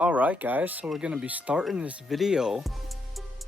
Alright guys, so we're gonna be starting this video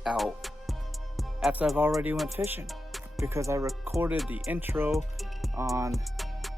out after I've already went fishing, because I recorded the intro on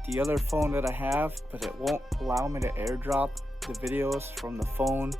the other phone that I have, but it won't allow me to airdrop the videos from the phone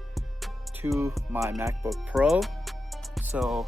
to my MacBook Pro. So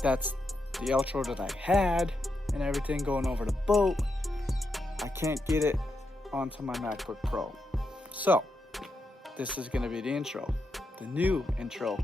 that's the outro that I had and everything going over the boat. I can't get it onto my MacBook Pro. So this is gonna be the intro, the new intro.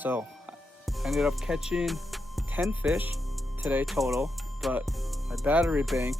So I ended up catching 10 fish today total, but my battery bank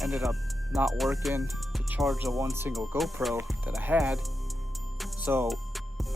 ended up not working to charge the one single GoPro that I had. So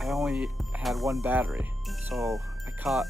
I only had one battery. So I caught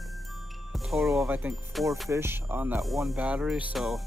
a total of, I think, 4 fish on that one battery. So,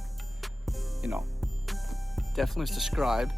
you know, definitely subscribe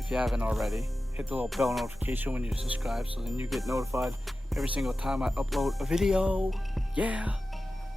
if you haven't already. Hit the little bell notification when you subscribe, so then you get notified every single time I upload a video. Yeah,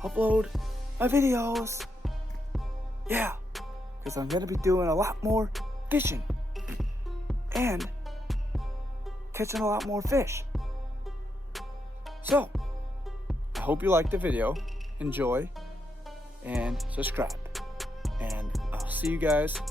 upload my videos. Yeah, because I'm gonna be doing a lot more fishing and catching a lot more fish. So I hope you liked the video, enjoy, and subscribe, and I'll see you guys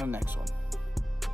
on the next one.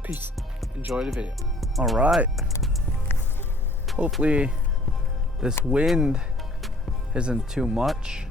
Peace. Enjoy the video. All right, hopefully this wind isn't too much.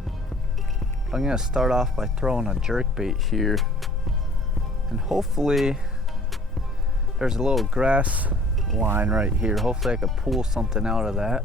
I'm gonna start off by throwing a jerkbait here, and hopefully there's a little grass line right here. Hopefully I could pull something out of that.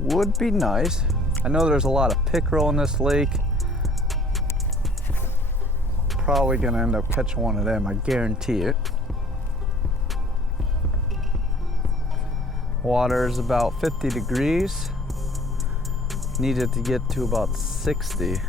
Would be nice. I know there's a lot of pickerel in this lake. Probably gonna end up catching one of them, I guarantee it. Water is about 50 degrees. Needed to get to about 60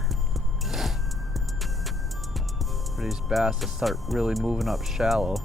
for these bass to start really moving up shallow.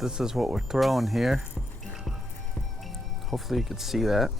This is what we're throwing here. Hopefully you can see that.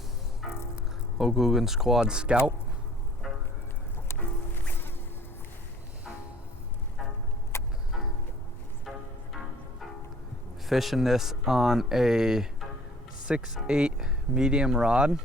Little Googan Squad Scout. Fishing this on a 6/8 medium rod.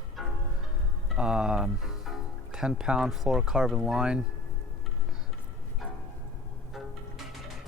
10-pound fluorocarbon line.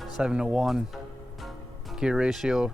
7:1 gear ratio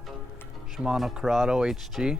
Shimano Corrado HG.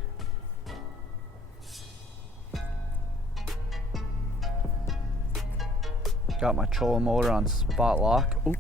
Got my trolling motor on spot lock. Oop.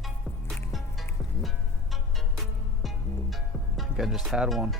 I think I just had one.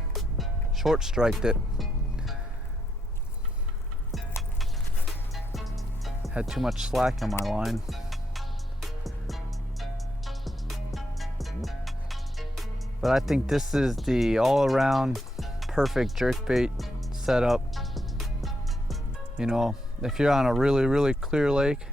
Short striked it. Had too much slack on my line. But I think this is the all-around perfect jerkbait setup. You know, if you're on a really, really clear lake,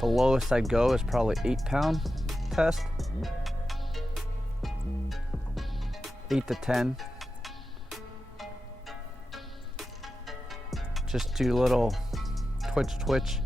the lowest I'd go is probably 8-pound test. 8 to 10. Just do little twitch.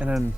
And then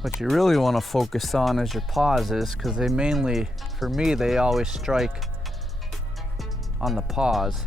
what you really want to focus on is your pauses, because they mainly, for me, they always strike on the pause.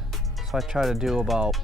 So I try to do about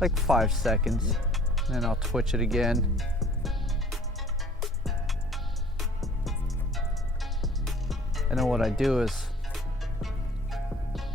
like 5 seconds, and then I'll twitch it again. And then what I do is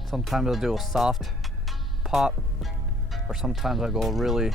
sometimes I'll do a soft pop, or sometimes I go really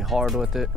hard with it.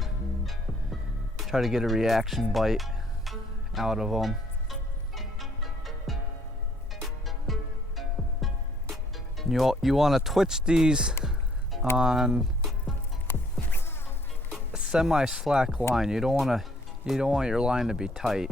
Try to get a reaction bite out of them. You want to twitch these on semi-slack line. You don't want your line to be tight.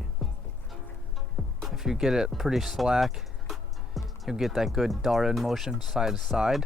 If you get it pretty slack, you'll get that good darting motion side to side.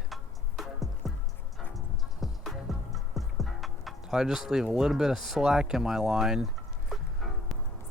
So I just leave a little bit of slack in my line.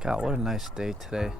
God, what a nice day today.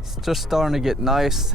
It's just starting to get nice.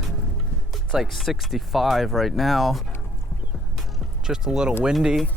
It's like 65 right now. Just a little windy.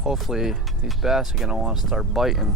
Hopefully these bass are gonna want to start biting.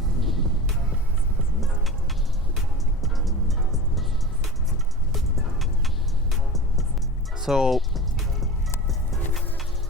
So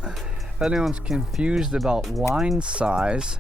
if anyone's confused about line size,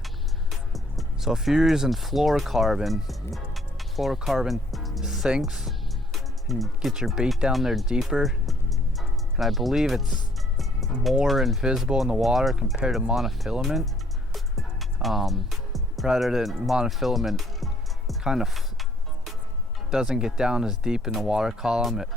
so if you're using fluorocarbon sinks and get your bait down there deeper, and I believe it's more invisible in the water compared to monofilament. Rather than monofilament kind of doesn't get down as deep in the water column, it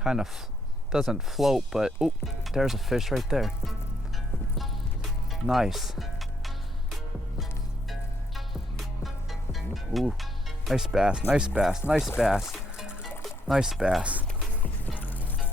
kind of doesn't float, but oh, there's a fish right there. Nice. Ooh, nice bass, nice bass, nice bass, nice bass.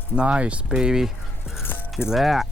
Nice, baby. Look at that.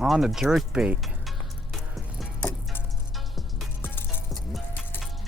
On the jerkbait.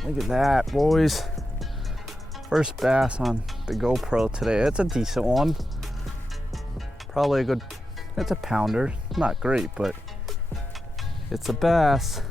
Look at that, boys. First bass on the GoPro today. It's a decent one. Probably a good, it's a pounder. Not great, but it's a bass.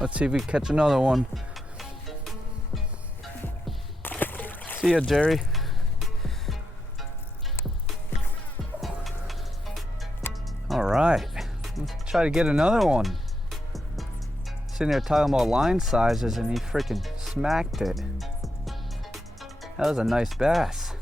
Let's see if we can catch another one. See ya, Jerry. All right, let's try to get another one. Sitting there talking about line sizes and he freaking smacked it. That was a nice bass.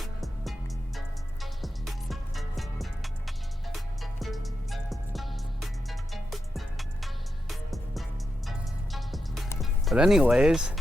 But anyways,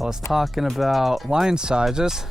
I was talking about line sizes.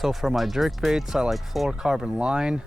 So for my jerkbaits, I like fluorocarbon line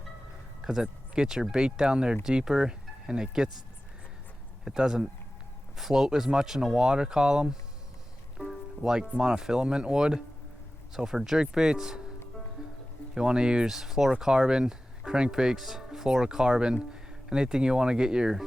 because it gets your bait down there deeper and it doesn't float as much in the water column like monofilament would. So for jerkbaits, you want to use fluorocarbon, crankbaits, fluorocarbon, anything you want to get your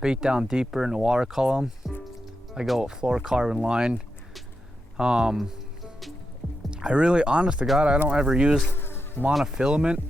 bait down deeper in the water column. I go with fluorocarbon line. I really, honest to God, I don't ever use monofilament.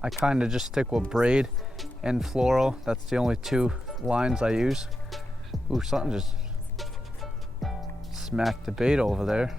I kind of just stick with braid and fluoro. That's the only two lines I use. Ooh, something just smacked the bait over there.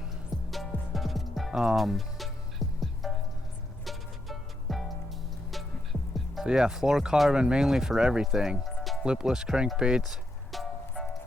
So yeah, fluorocarbon mainly for everything. Lipless crankbaits,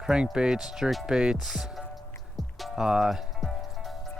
jerkbaits,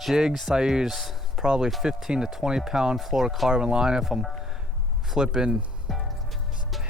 jigs. I use probably 15 to 20 pound fluorocarbon line if I'm flipping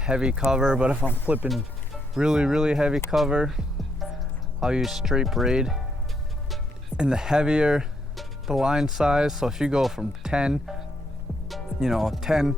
heavy cover, but if I'm flipping really heavy cover, I'll use straight braid. And the heavier the line size, so if you go from 10, 10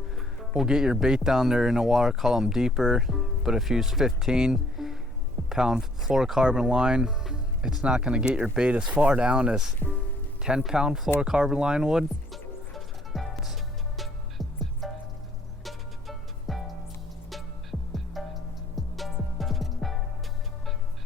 will get your bait down there in the water column deeper, but if you use 15 pound fluorocarbon line, it's not going to get your bait as far down as 10 pound fluorocarbon line would.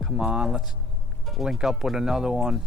Come on, let's link up with another one.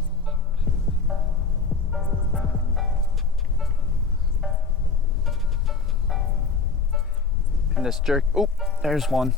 And this jerk, oh, there's one.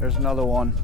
There's another one.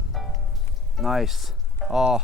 Nice. Oh,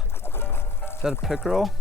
is that a pickerel?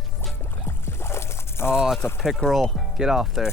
Oh, it's a pickerel. Get off there.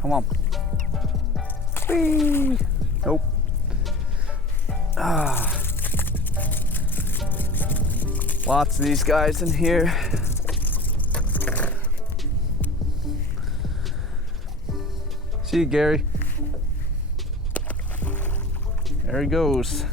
Come on. Whee! Nope. Ah. Lots of these guys in here. See you, Gary. There he goes.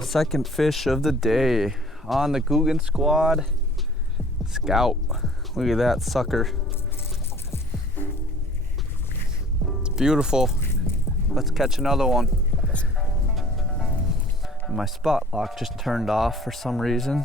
Second fish of the day on the Googan squad. Scout. Look at that sucker. Beautiful. Let's catch another one. My spot lock just turned off for some reason.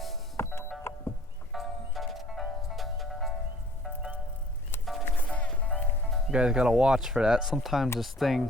You guys gotta watch for that. Sometimes this thing,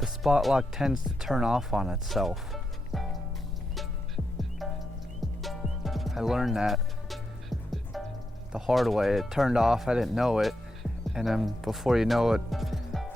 the spot lock tends to turn off on itself. I learned that the hard way. It turned off, I didn't know it. And then before you know it,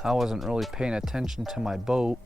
I wasn't really paying attention to my boat.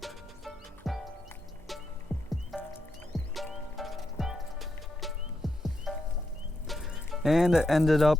And it ended up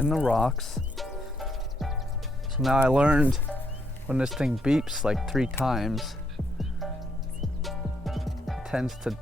in the rocks. So now I learned when this thing beeps like 3 times, it tends to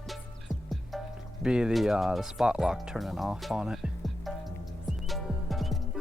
be the spot lock turning off on it.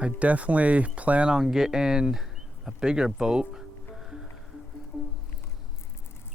I definitely plan on getting a bigger boat.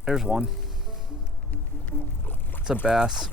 There's one. It's a bass.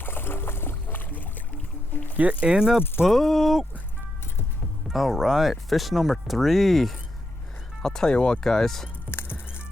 Get in the boat. All right, fish number 3. I'll tell you what, guys,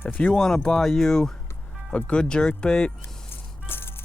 if you want to buy you a good jerkbait,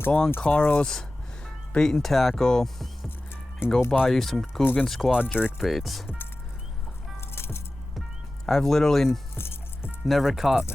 go on Carl's Bait and Tackle and go buy you some Googan Squad jerkbaits. I've literally never caught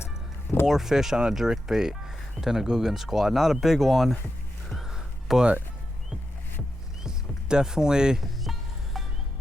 more fish on a jerkbait than a Googan Squad. Not a big one, but definitely,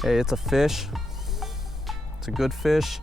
hey, it's a fish. It's a good fish.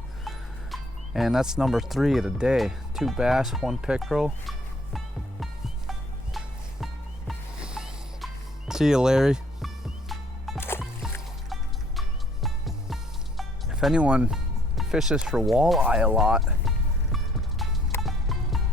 And that's number 3 of the day. 2 bass, 1 pickerel. See you, Larry. If anyone fishes for walleye a lot,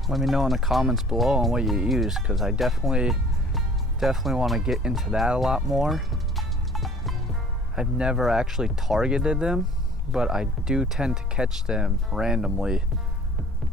let me know in the comments below on what you use, because I definitely want to get into that a lot more. I've never actually targeted them, but I do tend to catch them randomly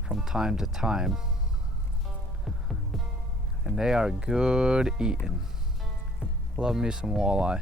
from time to time. And they are good eating. Love me some walleye.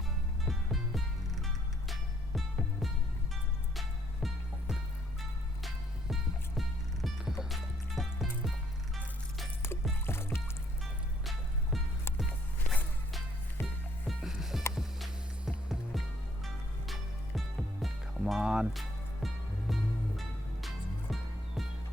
Come on.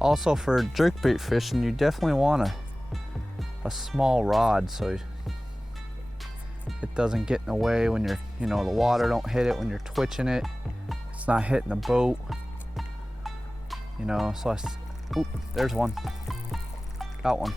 Also, for jerkbait fishing, you definitely want a small rod so it doesn't get in the way when you're, the water don't hit it when you're twitching it. It's not hitting the boat. So oop, there's one. Got one.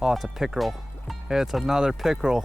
Oh, it's a pickerel. It's another pickerel.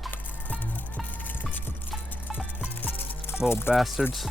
Little bastards.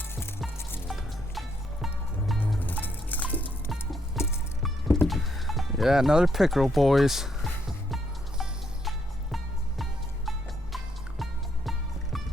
Yeah, another pickerel, boys.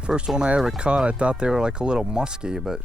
First one I ever caught, I thought they were like a little musky, but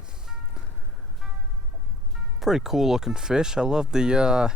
pretty cool looking fish. I love the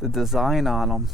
design on them.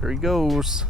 There he goes.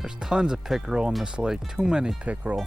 There's tons of pickerel in this lake, too many pickerel.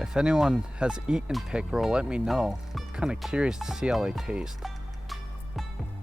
If anyone has eaten pickerel, let me know. I'm kind of curious to see how they taste.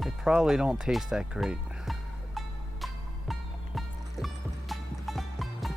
They probably don't taste that great.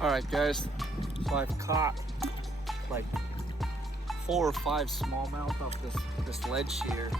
All right, guys, so I've caught like 4 or 5 smallmouth off this ledge here,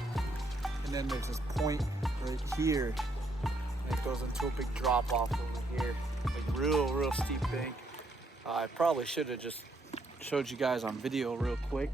and then there's this point right here, and it goes into a big drop off over here, like real steep bank. I probably should have just showed you guys on video real quick.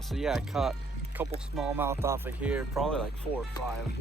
So yeah, I caught a couple smallmouth off of here, probably like 4 or 5.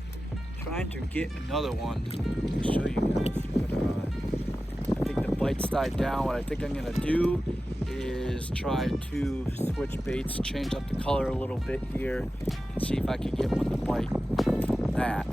Trying to get another one to show you guys, but I think the bites died down, what I think I'm gonna do is try to switch baits, change up the color a little bit here, and see if I can get one to bite that.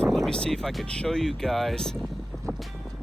So let me see if I could show you guys.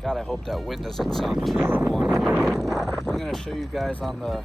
God, I hope that wind doesn't sound horrible on here. I'm gonna show you guys on the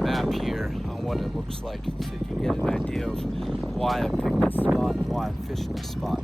map here on what it looks like, so you can get an idea of why I picked this spot and why I'm fishing this spot.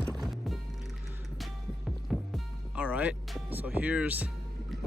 All right, so here's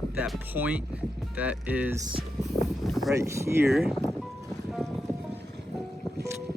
that point that is right here.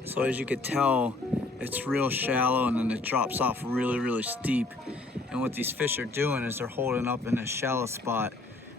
So as you can tell, it's real shallow and then it drops off really steep. And what these fish are doing is they're holding up in this shallow spot,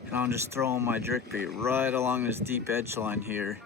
and I'm just throwing my jerkbait right along this deep edge line here,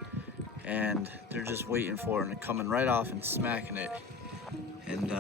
and they're just waiting for it and coming right off and smacking it. And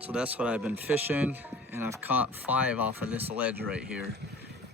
so that's what I've been fishing, and I've caught 5 off of this ledge right here.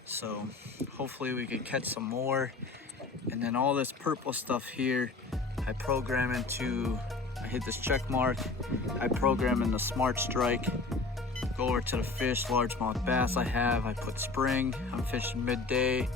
So hopefully we can catch some more. And then all this purple stuff here, I program into, I hit this check mark, I program in the smart strike, go over to the fish, largemouth bass I put spring, I'm fishing midday,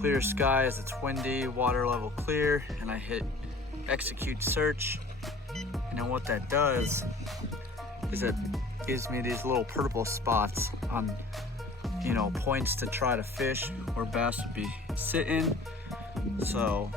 clear skies, it's windy, water level clear, and I hit execute search. And then what that does is it gives me these little purple spots on, you know, points to try to fish where bass would be sitting. So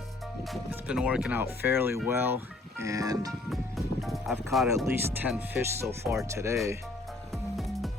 it's been working out fairly well, and I've caught at least 10 fish so far today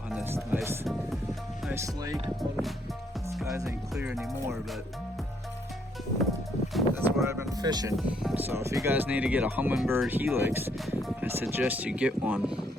on this nice lake. The skies ain't clear anymore, but that's where I've been fishing. So if you guys need to get a hummingbird helix, I suggest you get one.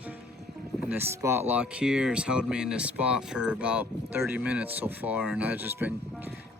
And this spot lock here has held me in this spot for about 30 minutes so far, and I've just been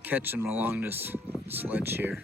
catching them along this ledge here.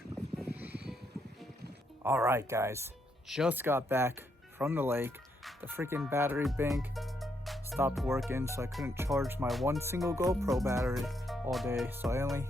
All right, guys, just got back from the lake. The freaking battery bank stopped working, so I couldn't charge my one single GoPro battery all day, so I only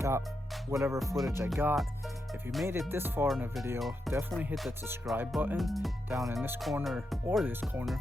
got whatever footage I got. If you made it this far in the video, definitely hit that subscribe button down in this corner or this corner.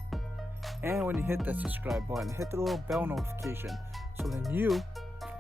And when you hit that subscribe button, hit the little bell notification, so then you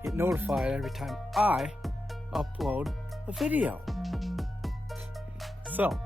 get notified every time I upload a video. So,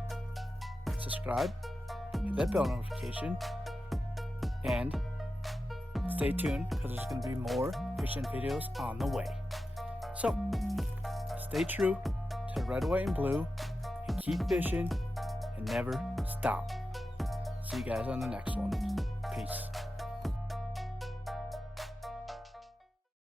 subscribe, hit that bell notification, and stay tuned because there's going to be more fishing videos on the way. So, stay true to red, white, and blue, and keep fishing and never stop. See you guys on the next one. Peace.